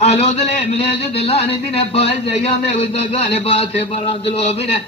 على ذلك من أجد الله ندينا بايز أيامه وذاقان باسه براد الوبنا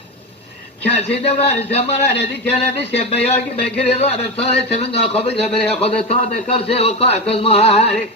كاسي دبار سمرا ندي كان بسي بياقي بكري رابع صالح من قبل بلي أخذ طابع كرسي وقاعد المهاري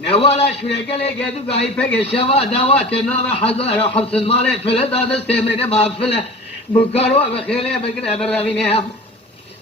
نوالا شوية قلي قدو قاي فق الشوا دوات النار حزار وحبس المالي فلد هذا السيمين ما فله بكاروا بخيلي بقرأ بالرغينيهم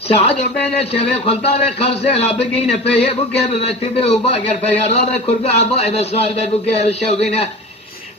سعدوا بين الشباب خلطان خرسيلا بقينا فيه بكير بمتبه وباقر فيه رابع كرقع بايد صار بكير الشوقنا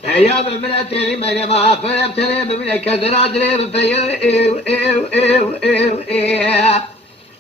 أيام من أتري من ما فلبتري من كذرات لي فيه إيو إيو إيو إيو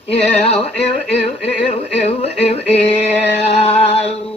إيو إيو إيو إيو إيو إيو إيو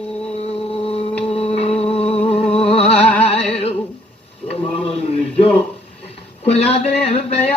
كل هذا فيه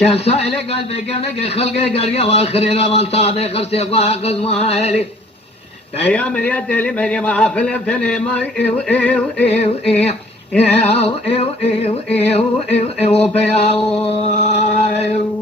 شان سائل قلبي قلق خلقي قرية واخر رمال طابي خرسي قاقز ماهلي ايام اليد اللي مريم عافلة ثاني ما ايو ايو ايو ايو ايو ايو ايو ايو ايو ايو ايو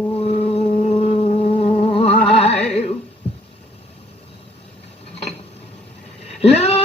لا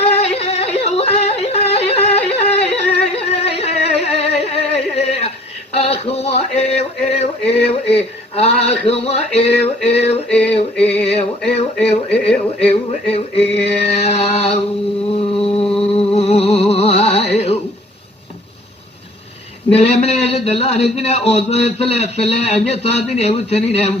نلمن يجد الله ندنا أوض فلا أم يطادني وتنينهم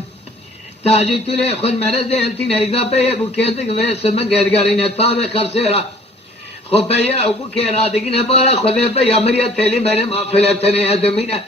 تاجت لي خد مرزيلتين إذا بيه بكيتك فيس من قرقرين الطابق خرسيرة خفيا وبكيرا دقنا بارا خفيا مريا تلي مريم فلتني أدمينه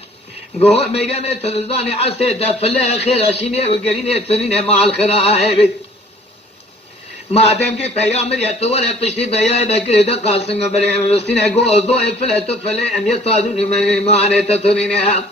قوة ميدان تنزاني عسيدة فلا خير أشيني وقريني تنينه مع الخراء ما دام كي بيامر يتولى بشتي بيا بكري دقاسن بلي مسكين قوة ضوء فلا تفلا أن يصادوني من ما تتنينها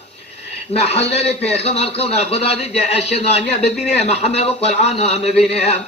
محل لي في خمر قونا خدا دي جاء الشنانية ببينها محمد وقرعانا مبينها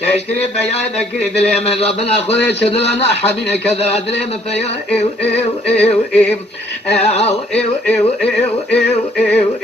خيشتري بيا بكري دلي من ربنا خدا شدلنا حبينا كذا دلي من فيا ايو ايو ايو ايو ايو ايو ايو ايو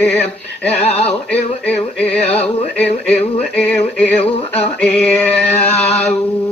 ايو ايو ايو ايو ايو ايو ايو ايو ايو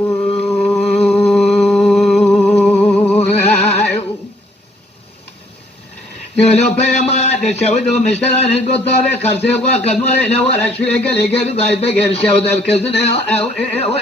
يولو بيما تشودو مشتغل القطار خرسي وقد مرينا ولا شوية قلي قلي ضاي بقر شود الكزنة او ايو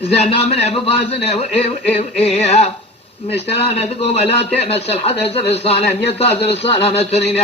زنا من ابو بازنة او ايو مشتغل تقو ولا تأمس الحدث بالصالة ميتاز بالصالة مثلين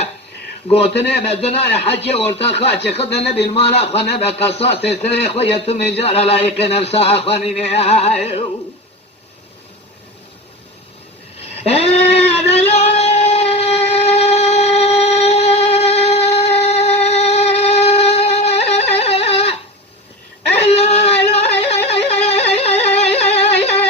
قوتنا مزنا حكي ورتا خاتي خذ النبي المال اخوانا بقصاص سري خوية من جار لايق نفسها اخوانين ايو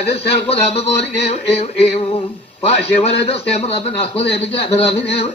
هذا سرقها بضورين فاشي ولد الصيام ربنا خذ بجاب ربنا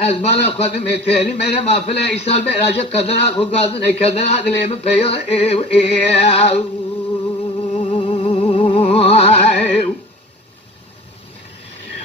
أزبال أخذ مثالي من ما فلا يسال بإراج كذا وقاذن كذا هذا اللي مفيا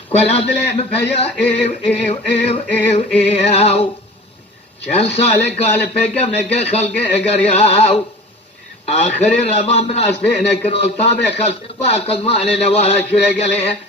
كل هذا اللي مفيا شان صالح قال بيقمنا خلق قرياو آخر رمام من أسفينا كنول طابع خلص قد ما علينا ولا شو قاليه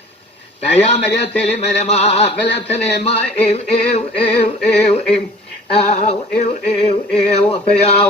فيا مجتلي من ما فلتني ما إيو إيو إيو إيو إيو أو إيو إيو إيو فيا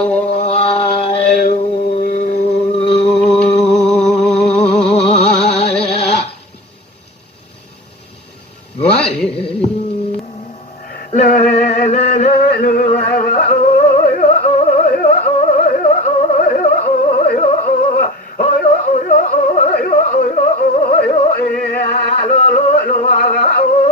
لا لا لا لا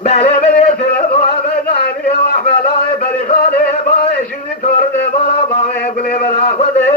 بلا بلا سلام نامي وحملا بريخاني بايشي تورني بلا باي قلي بلا خذي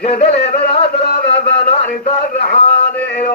جدلي بلا سلام بناري ترحاني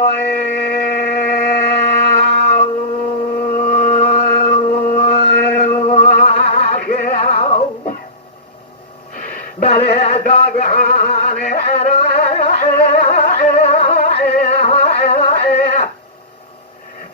بلا ترحاني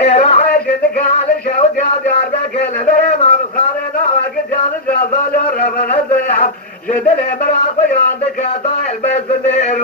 راح يشدك على شوت يا دار بكل ما بخارنا وقت يا نجاز الرب نزيح جدل مراق عندك طايل بس الليل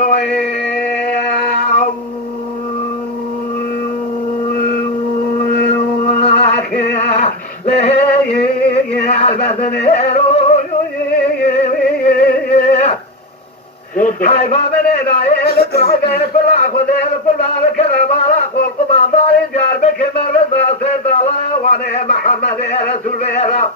هاي فامن دايل تحقق كل خذيل كل مالك المالك والقضاء ضايل جار بك مرض سيد الله وانا محمد يا رسول الله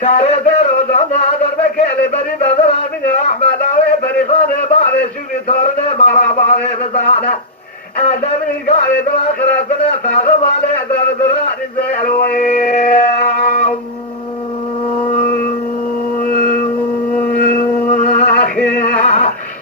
سارت روزنا دربك لبري بدل من احمد وبري خان بعد شوفي تورنا مع بعض بزانا ادم القاعد بالاخره سنه فاغم على درد زي الويل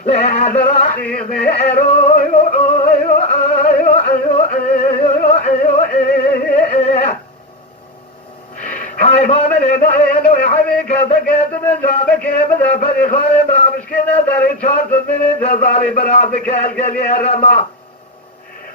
لا دراني غيرو هاي ما من دايلو يحبيك سكت من جابك بدا فري خالي ما مشكلة داري شارت من جزاري براسك القلي الرما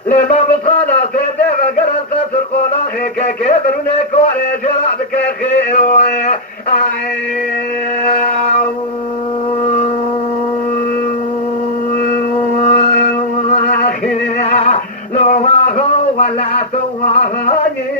لما بطانا سيدي فقر القصر قولا هيك كبروني كوري جرابك خيرو لو هو ولا توهاني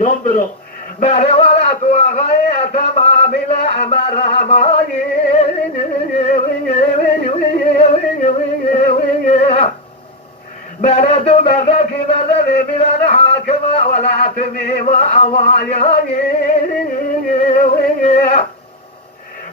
جنبرو بل ولا توهاني تمام لا مراماني بلد بذاك بذل بلا حاكم ولا تميم أواياني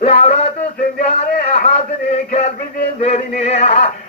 لورات سنجاري حاضني كلب جنزرني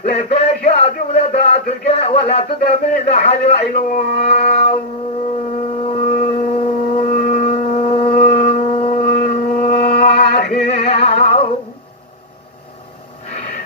لفيش جملة تركي ولا تدمين حل عينو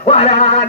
ولا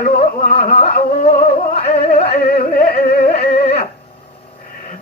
لولو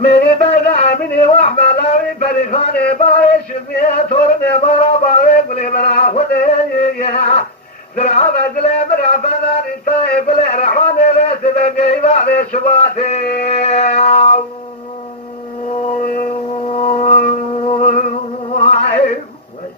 مني بدا مني وحملاني بريخاني بايش فيها تورني مرابا ويقولي بلا خذي زرعة زلي برا فناني طيب لي رحاني ليس بنجي بابي شباتي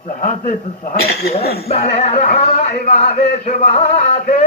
صحاتي الصحاتي بلي رحاني بابي شباتي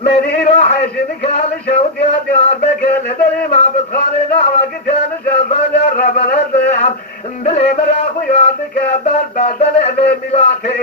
مني راح يشنك هالشوت يا ديار بكل دلي ما بتخانينا وقت يا نشاطان يا رب الارض بلي براخو يعطيك بدل بميلاتي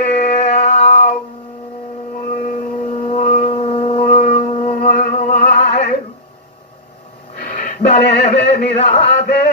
بلي بميلاتي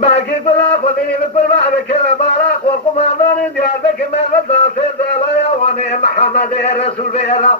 باقي كلها خذي بكل بعد كل بارك والقمامان ديار بك ما غدا سيد الله وانا محمد يا رسول الله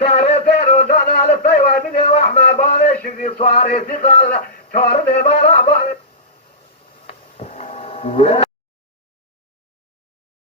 سارت روزانا للطيوة من وحما بالي شدي صاري ثقال تورني بارا بالي